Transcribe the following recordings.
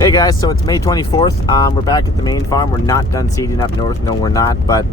Hey guys, so it's May 24th. We're back at the main farm. We're not done seeding up north. No, we're not, but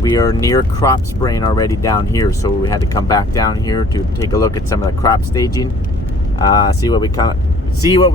we are near crop spraying already down here. So we had to come back down here to take a look at some of the crop staging. See what we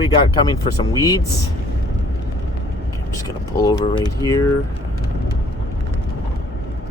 got coming for some weeds. Okay, I'm just gonna pull over right here.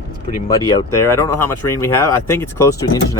It's pretty muddy out there. I don't know how much rain we have. I think it's close to 1.5 inches.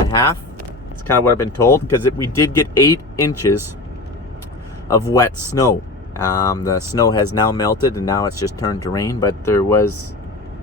It's kind of what I've been told, because we did get 8 inches of wet snow. The snow has now melted and now it's just turned to rain, but there was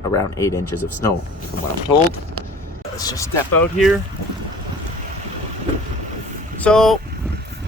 around 8 inches of snow from what I'm told. Let's just step out here. So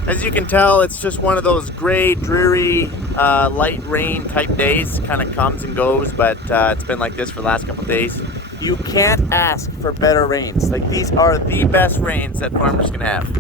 as you can tell, it's just one of those gray, dreary, light rain type days. Kind of comes and goes, but it's been like this for the last couple days. You can't ask for better rains. Like, these are the best rains that farmers can have,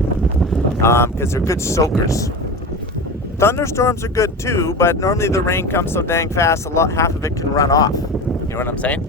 because they're good soakers. Thunderstorms are good too, but normally the rain comes so dang fast, half of it can run off. You know what I'm saying?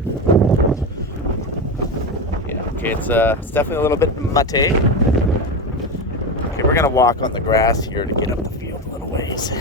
Yeah, okay, it's definitely a little bit muddy. Okay, we're gonna walk on the grass here to get up the field a little ways.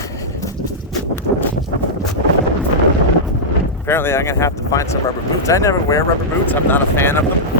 Apparently I'm gonna have to find some rubber boots. I never wear rubber boots, I'm not a fan of them.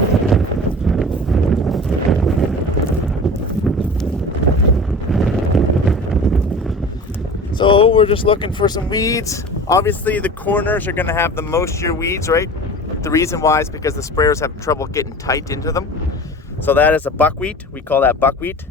So we're just looking for some weeds. Obviously the corners are gonna have the moisture weeds, right? The reason why is because the sprayers have trouble getting tight into them. So that is a buckwheat. We call that buckwheat.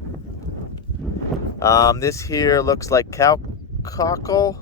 This here looks like cow cockle.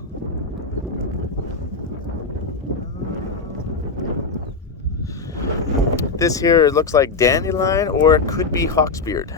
This here looks like dandelion, or it could be hawksbeard.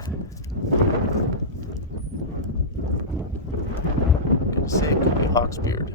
Say it could be hawksbeard.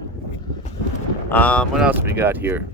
What else we got here?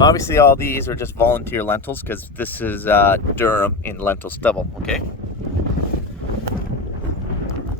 Obviously all these are just volunteer lentils, because this is durum in lentil stubble. Okay.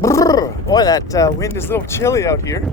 Brrr, boy, that wind is a little chilly out here.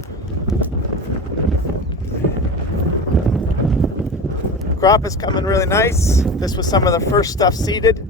Crop is coming really nice. This was some of the first stuff seeded.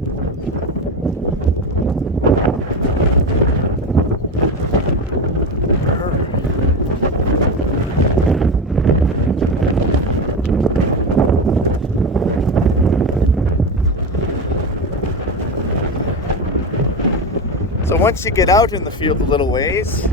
So once you get out in the field a little ways,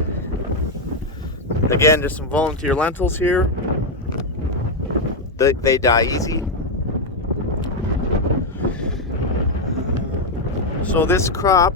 again, just some volunteer lentils here. They die easy. So this crop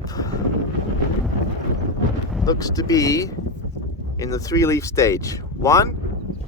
looks to be in the 3-leaf stage. One,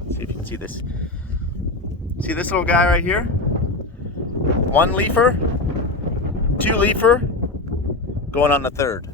let's see if you can see this. See this little guy right here? 1 leafer, 2 leafer, going on the 3rd.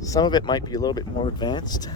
Some of it might be a little bit more advanced.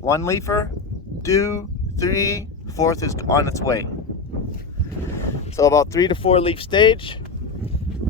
1 leafer, 2, 3, 4th is on its way. So about 3 to 4 leaf stage.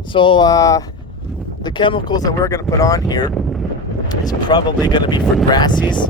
So the chemicals that we're going to put on here is probably going to be for grassies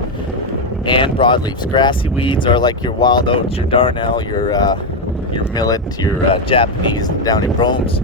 and broadleafs. Grassy weeds are like your wild oats, your darnel, your millet, your Japanese and downy bromes.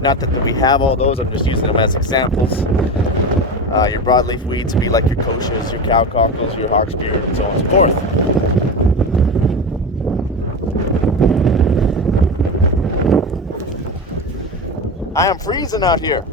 Not that we have all those, I'm just using them as examples. Your broadleaf weeds would be like your kochias, your cow cockles, your hawksbeard, and so on and so forth. I am freezing out here,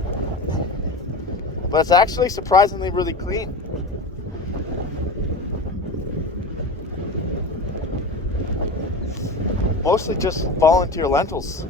but it's actually surprisingly really clean. Mostly just volunteer lentils.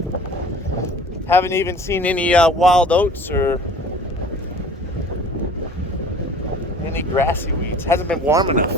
Haven't even seen any wild oats or any grassy weeds. Hasn't been warm enough.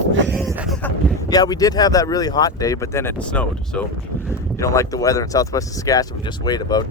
Yeah, we did have that really hot day, but then it snowed. So you don't like the weather in southwest Saskatchewan, just wait about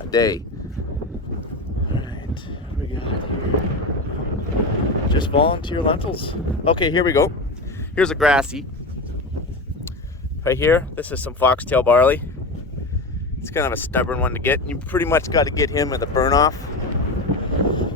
a day. Alright, what we got here? Just volunteer lentils. Okay, here we go. Here's a grassy. Right here, this is some foxtail barley. It's kind of a stubborn one to get. You pretty much got to get him with a burn off.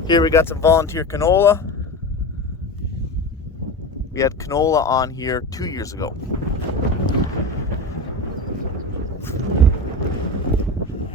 Here we got some volunteer canola. We had canola on here 2 years ago.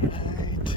Right.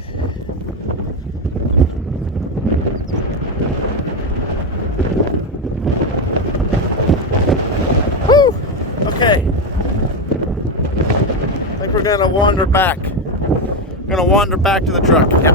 we're gonna wander back. We're gonna wander back to the truck. Yep.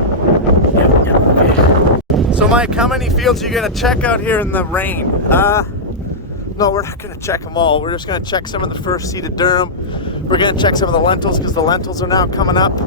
Okay. So Mike, how many fields are you gonna check out here in the rain? No, we're not gonna check them all. We're just gonna check some of the first seeded durum. We're gonna check some of the lentils because the lentils are now coming up.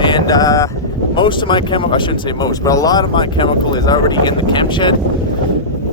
And most of my chemical, I shouldn't say most, but a lot of my chemical is already in the chem shed.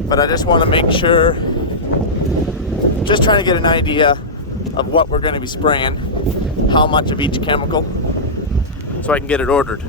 But I just want to make sure, just trying to get an idea of what we're going to be spraying, how much of each chemical, so I can get it ordered.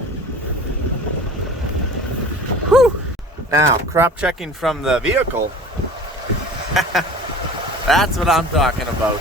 Whew. Now, crop checking from the vehicle. That's what I'm talking about.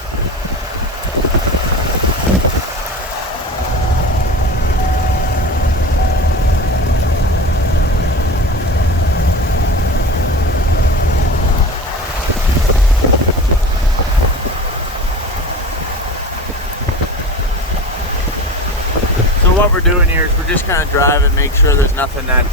What we're doing here is we're just kind of driving, make sure there's nothing that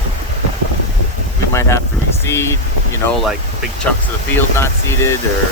we might have to reseed, you know, like big chunks of the field not seeded, or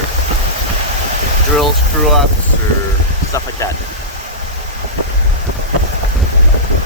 drill screw-ups or stuff like that.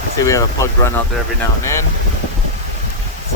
You see we have a plugged run out there every now and then.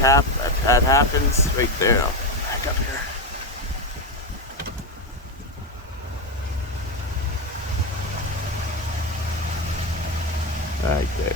That happens right there. I'll back up here. Right there.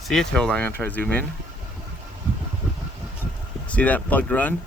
See it? Hold on, I'm gonna try to zoom in. See that plugged run?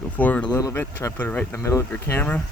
Go forward a little bit, try to put it right in the middle of your camera.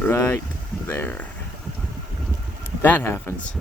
Right there. That happens.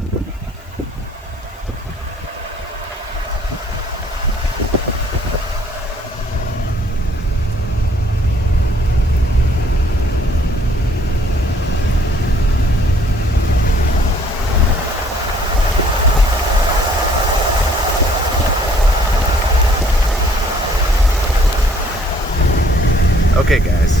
Okay guys,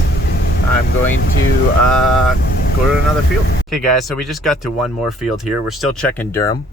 I'm going to go to another field. Okay guys, so we just got to one more field here. We're still checking durum.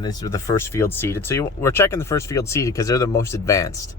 This is the first field seeded. So we're checking the first field seeded because they're the most advanced.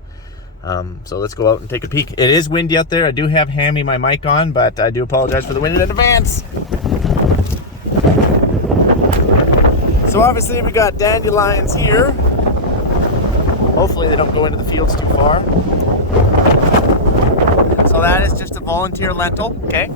So let's go out and take a peek. It is windy out there. I do have Hammy my mic on, but I do apologize for the wind in advance. So obviously we got dandelions here. Hopefully they don't go into the fields too far. So that is just a volunteer lentil, okay?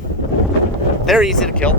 They're easy to kill.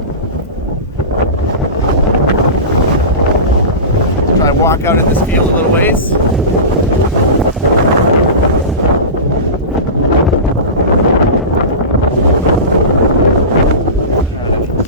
Try to walk out in this field a little ways.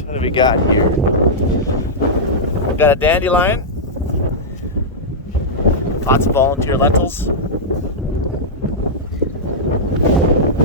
What do we got here? We've got a dandelion. Lots of volunteer lentils.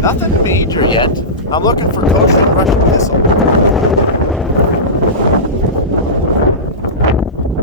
Nothing major yet. I'm looking for kosher and Russian thistle.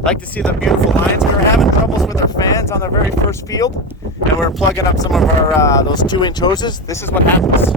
Like to see the beautiful lines. We were having troubles with our fans on the very first field, and we were plugging up some of our those 2-inch hoses. This is what happens.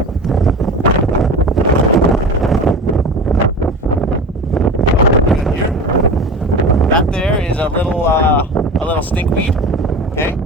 Good here. That there is a little stinkweed. Okay.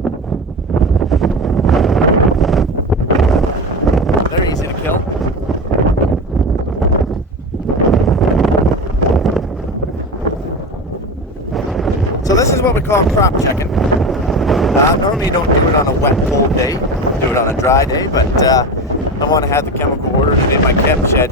So this is what we call crop checking. Normally you don't do it on a wet, cold day. Do it on a dry day, but I want to have the chemical ordered in my chem shed.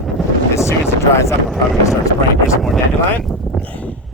As soon as it dries up, I'm probably going to start spraying. Here's some more dandelion.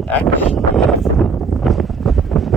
Actually,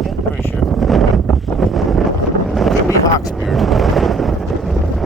yeah, pretty sure. Could be hawksbeard.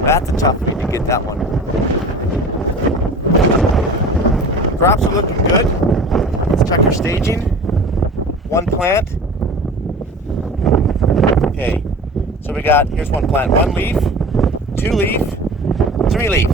That's a tough one to get that one. Crops are looking good. Let's check your staging. One plant. Okay, so we got, here's one plant. 1 leaf, 2 leaf, 3 leaf.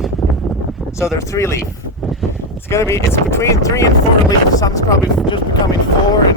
So they're 3 leaf. It's between 3 and 4 leaf. Some's probably just becoming 4. And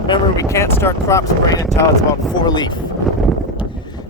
remember, we can't start crop spraying until it's about 4 leaf.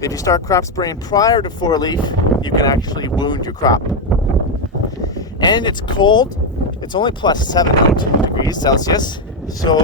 If you start crop spraying prior to 4 leaf, you can actually wound your crop. And it's cold. It's only plus 7 out degrees Celsius. So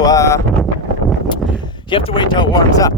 you have to wait till it warms up.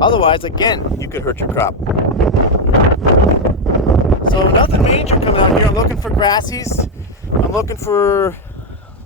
Otherwise, again, you could hurt your crop. So nothing major coming out here. I'm looking for grassies. I'm looking for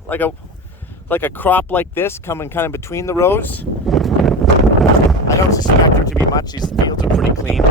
like a crop like this coming kind of between the rows. I don't suspect there to be much. These fields are pretty clean.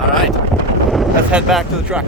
All right, let's head back to the truck.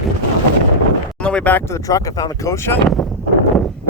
On the way back to the truck, I found a kochia.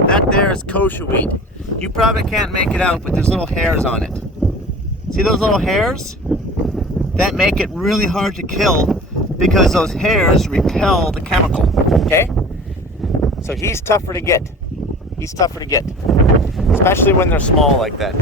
That there is kochia weed. You probably can't make it out, but there's little hairs on it. See those little hairs? That make it really hard to kill because those hairs repel the chemical, okay? So he's tougher to get. He's tougher to get, especially when they're small like that.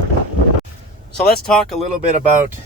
So let's talk a little bit about,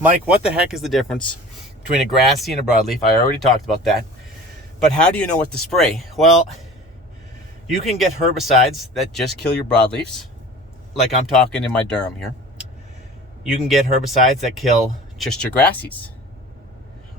Mike, what the heck is the difference between a grassy and a broadleaf? I already talked about that. But how do you know what to spray? Well, you can get herbicides that just kill your broadleaves, like I'm talking in my Durham here. You can get herbicides that kill just your grassies.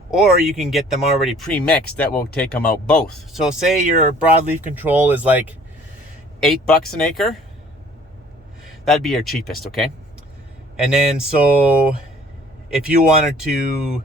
Or you can get them already pre-mixed that will take them out both. So say your broadleaf control is like $8 an acre. That'd be your cheapest, okay? And then so if you wanted to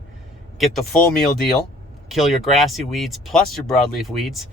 get the full meal deal, kill your grassy weeds plus your broadleaf weeds,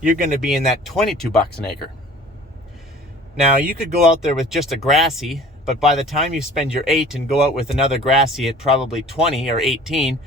you're gonna be in that $22 an acre. Now you could go out there with just a grassy, but by the time you spend your 8 and go out with another grassy at probably 20 or 18,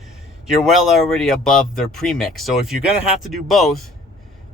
you're well already above their premix. So if you're gonna have to do both,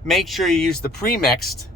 make sure you use the premixed,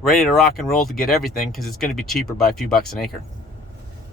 ready to rock and roll to get everything, because it's gonna be cheaper by a few bucks an acre,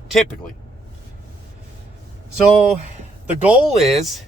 typically. So the goal is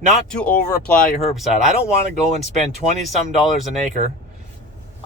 not to over apply your herbicide. I don't wanna go and spend 20-some dollars an acre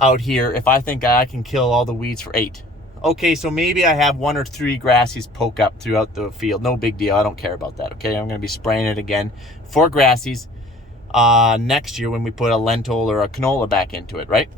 out here if I think I can kill all the weeds for 8. Okay, so maybe I have 1 or 3 grassies poke up throughout the field. No big deal. I don't care about that, okay? I'm going to be spraying it again for grassies next year when we put a lentil or a canola back into it, right?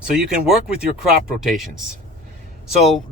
So you can work with your crop rotations. So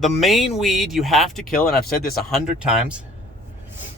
the main weed you have to kill, and I've said this 100 times.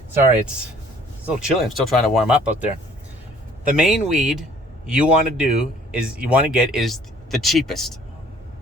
Sorry, it's a little chilly. I'm still trying to warm up out there. The main weed you want to get is the cheapest.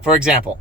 For example,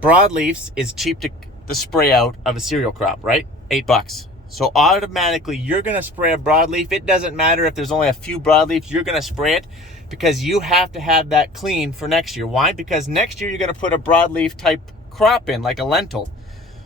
broadleaves is cheap to spray out of a cereal crop, right? $8. So automatically you're gonna spray a broadleaf. It doesn't matter if there's only a few broadleaves, you're gonna spray it because you have to have that clean for next year. Why? Because next year you're gonna put a broadleaf type crop in, like a lentil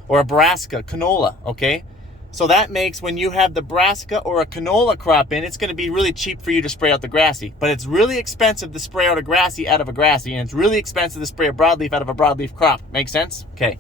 or a brassica, canola, okay? So that makes when you have the brassica or a canola crop in, it's gonna be really cheap for you to spray out the grassy. But it's really expensive to spray out a grassy out of a grassy, and it's really expensive to spray a broadleaf out of a broadleaf crop. Make sense? Okay,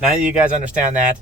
now that you guys understand that.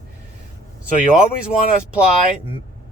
So you always wanna apply,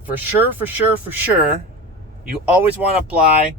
for sure, you always wanna apply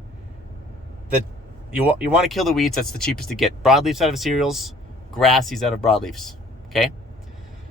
you wanna kill the weeds, that's the cheapest to get. Broadleaves out of cereals, grassies out of broadleaves, okay?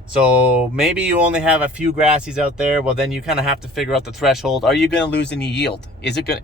So maybe you only have a few grassies out there. Well, then you kind of have to figure out the threshold. Are you going to lose any yield?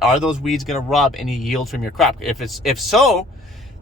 Are those weeds going to rob any yield from your crop? If so,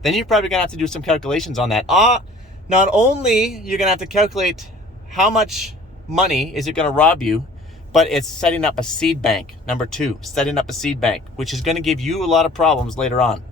then you're probably going to have to do some calculations on that. Not only you're going to have to calculate how much money is it going to rob you, but it's setting up a seed bank. Number 2, setting up a seed bank, which is going to give you a lot of problems later on.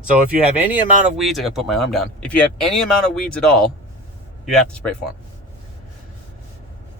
So if you have any amount of weeds, I got to put my arm down. If you have any amount of weeds at all, you have to spray for them.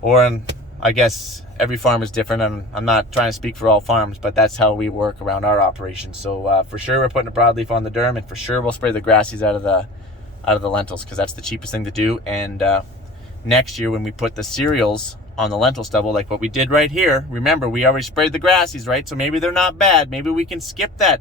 Or I guess every farm is different, and I'm not trying to speak for all farms, but that's how we work around our operations. So for sure we're putting a broadleaf on the Durham, and for sure we'll spray the grassies out of the lentils, because that's the cheapest thing to do. And next year when we put the cereals on the lentil stubble, like what we did right here, remember we already sprayed the grassies, right? So maybe they're not bad. Maybe we can skip that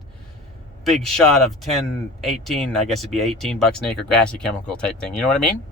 big shot of 10, 18, I guess it'd be $18 an acre grassy chemical type thing. You know what I mean?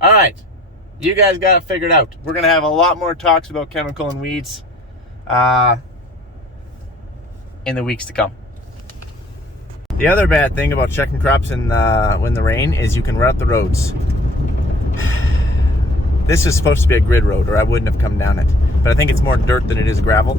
All right, you guys got it figured out. We're gonna have a lot more talks about chemical and weeds in the weeks to come. The other bad thing about checking crops in when the rain is you can rut the roads. This is supposed to be a grid road, or I wouldn't have come down it. But I think it's more dirt than it is gravel,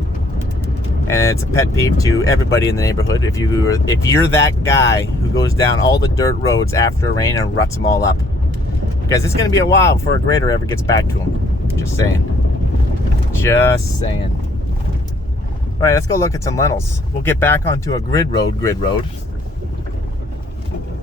and it's a pet peeve to everybody in the neighborhood. If you're that guy who goes down all the dirt roads after a rain and ruts them all up. Because it's going to be a while before a grader ever gets back to them. Just saying. All right, let's go look at some lentils. We'll get back onto a grid road.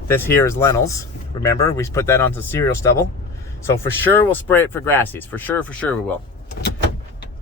This here is lentils. Remember, we put that onto cereal stubble. So for sure we'll spray it for grassies. For sure we will.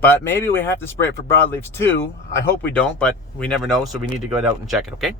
But maybe we have to spray it for broadleaves too. I hope we don't, but we never know, so we need to go out and check it, okay?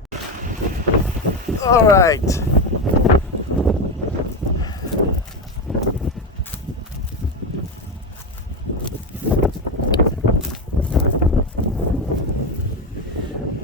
All right.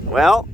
Well,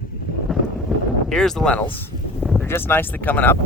here's the lentils. They're just nicely coming up.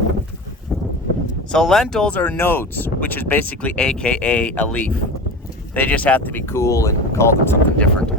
So lentils are nodes, which is basically AKA a leaf. They just have to be cool and call them something different.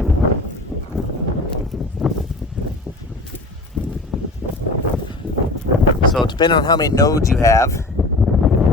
So depending on how many nodes you have,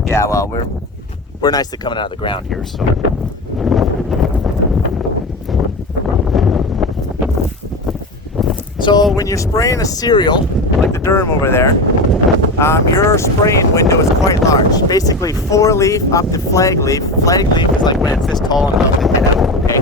yeah, well, we're nicely coming out of the ground here, so. So when you're spraying a cereal, like the durum over there, your spraying window is quite large. Basically 4 leaf up to flag leaf. Flag leaf is like when it's this tall and about to head out, okay?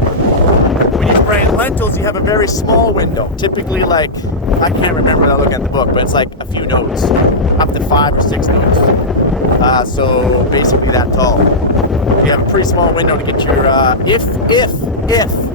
When you're spraying lentils, you have a very small window. Typically like, I can't remember without looking at the book, but it's like a few nodes. Up to 5 or 6 nodes. So basically that tall. You have a pretty small window to get your, if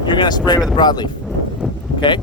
you're gonna spray with a broadleaf, okay?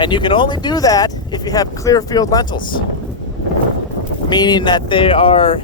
And you can only do that if you have clear field lentils, meaning that they are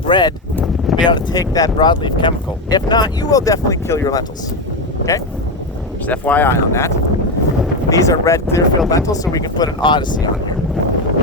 bred to be able to take that broadleaf chemical. If not, you will definitely kill your lentils, okay? Just FYI on that. These are red clear field lentils, so we can put an Odyssey on here,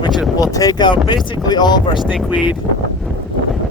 which will take out basically all of our stinkweed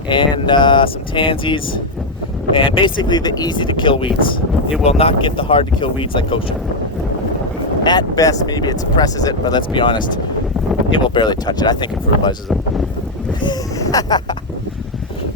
and some tansies, and basically the easy to kill weeds. It will not get the hard to kill weeds like kosher. At best, maybe it suppresses it, but let's be honest, it will barely touch it. I think it fertilizes them.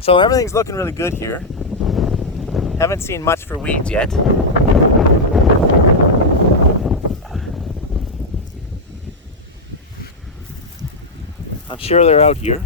So everything's looking really good here. Haven't seen much for weeds yet. I'm sure they're out here.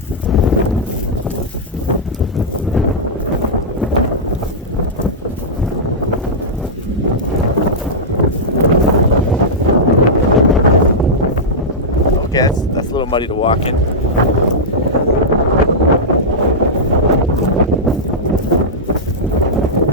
Okay, that's a little muddy to walk in. A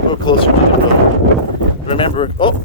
little closer to the road. Remember, oh,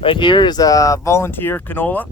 right here is a volunteer canola.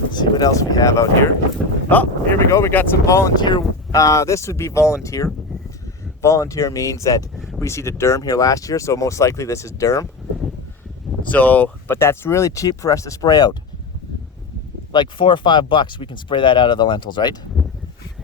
Let's see what else we have out here. Oh, here we go. We got some volunteer. This would be volunteer. Volunteer means that we see the durum here last year, so most likely this is durum. So, but that's really cheap for us to spray out. Like $4 or $5, we can spray that out of the lentils, right?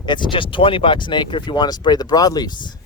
It's just $20 an acre if you want to spray the broadleaves,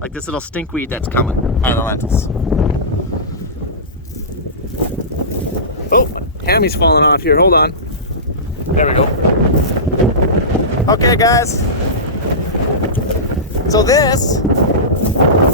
like this little stinkweed that's coming out of the lentils. Oh, Tammy's falling off here. Hold on. There we go. Okay, guys. So this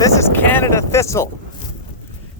is Canada thistle.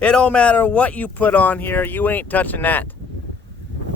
It don't matter what you put on here, you ain't touching that.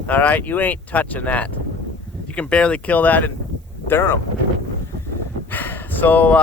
All right, you ain't touching that. You can barely kill that in durum. So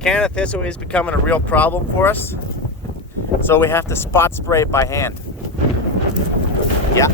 Canada thistle is becoming a real problem for us. So we have to spot spray it by hand. Yeah,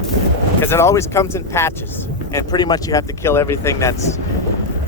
because it always comes in patches, and pretty much you have to kill everything that's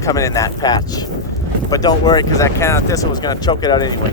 coming in that patch. But don't worry, because that Canada thistle was going to choke it out anyway.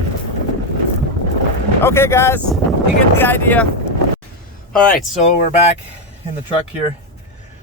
Okay, guys, you get the idea. All right, so we're back in the truck here.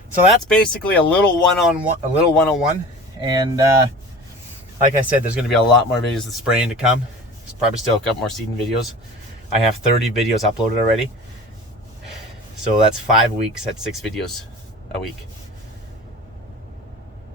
So that's basically a little one-on-one, and like I said, there's going to be a lot more videos of spraying to come. There's probably still a couple more seeding videos. I have 30 videos uploaded already. So that's 5 weeks, that's 6 videos a week.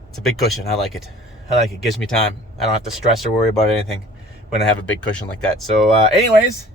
It's a big cushion, I like it. I like it, gives me time. I don't have to stress or worry about anything when I have a big cushion like that. So anyways,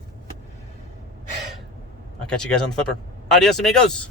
I'll catch you guys on the flipper. Adios, amigos.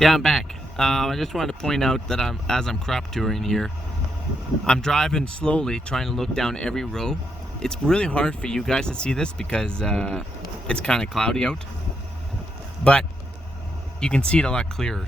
Yeah, I'm back. I just wanted to point out that as I'm crop touring here, I'm driving slowly, trying to look down every row. It's really hard for you guys to see this because it's kind of cloudy out, but you can see it a lot clearer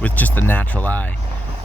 with just the natural eye.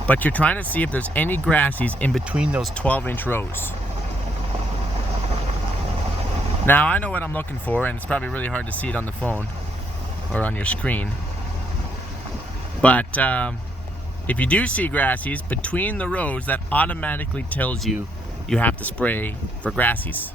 But you're trying to see if there's any grassies in between those 12-inch rows. Now I know what I'm looking for, and it's probably really hard to see it on the phone or on your screen. But if you do see grassies between the rows, that automatically tells you you have to spray for grassies.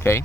Okay?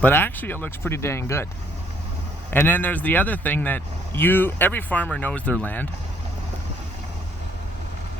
But actually it looks pretty dang good. And then there's the other thing that every farmer knows their land.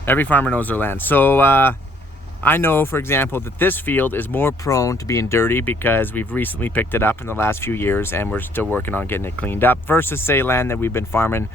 Every farmer knows their land. So I know, for example, that this field is more prone to being dirty because we've recently picked it up in the last few years and we're still working on getting it cleaned up, versus say land that we've been farming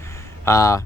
for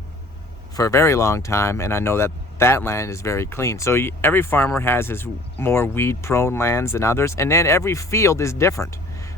a very long time, and I know that that land is very clean. So every farmer has his more weed prone lands than others, and then every field is different.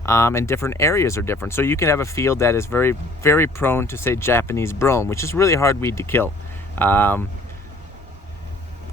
And different areas are different. So you can have a field that is very, very prone to, say, Japanese brome, which is really hard weed to kill.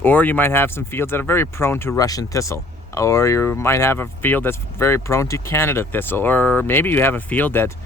Or you might have some fields that are very prone to Russian thistle. Or you might have a field that's very prone to Canada thistle. Or maybe you have a field that,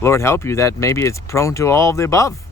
Lord help you, that maybe it's prone to all of the above.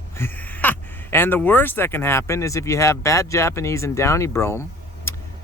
And the worst that can happen is if you have bad Japanese and downy brome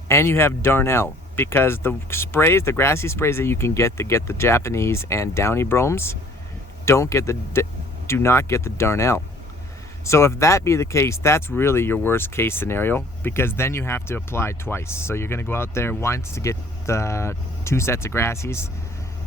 and you have darnel. Because the sprays, the grassy sprays that you can get to get the Japanese and downy bromes, do not get the darnel. So if that be the case, that's really your worst case scenario, because then you have to apply twice. So you're gonna go out there once to get the 2 sets of grassies,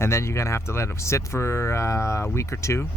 and then you're gonna have to let it sit for a week or 2,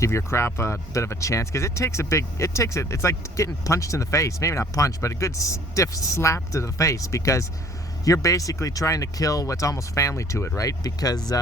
give your crop a bit of a chance, because it's like getting punched in the face. Maybe not punch, but a good stiff slap to the face, because you're basically trying to kill what's almost family to it, right? Because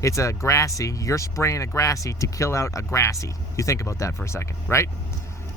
it's a grassy, you're spraying a grassy to kill out a grassy. You think about that for a second, right?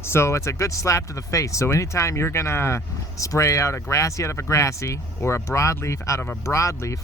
So it's a good slap to the face. So anytime you're gonna spray out a grassy out of a grassy, or a broadleaf out of a broadleaf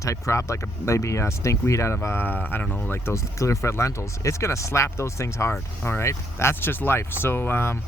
type crop, like maybe a stinkweed out of I don't know, like those clear fed lentils, it's gonna slap those things hard, all right? That's just life. So I'm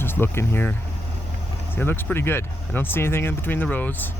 just looking here. See, it looks pretty good. I don't see anything in between the rows.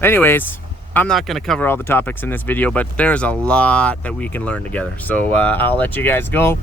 Anyways, I'm not going to cover all the topics in this video, but there's a lot that we can learn together. So I'll let you guys go,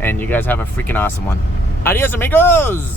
and you guys have a freaking awesome one. Adios, amigos!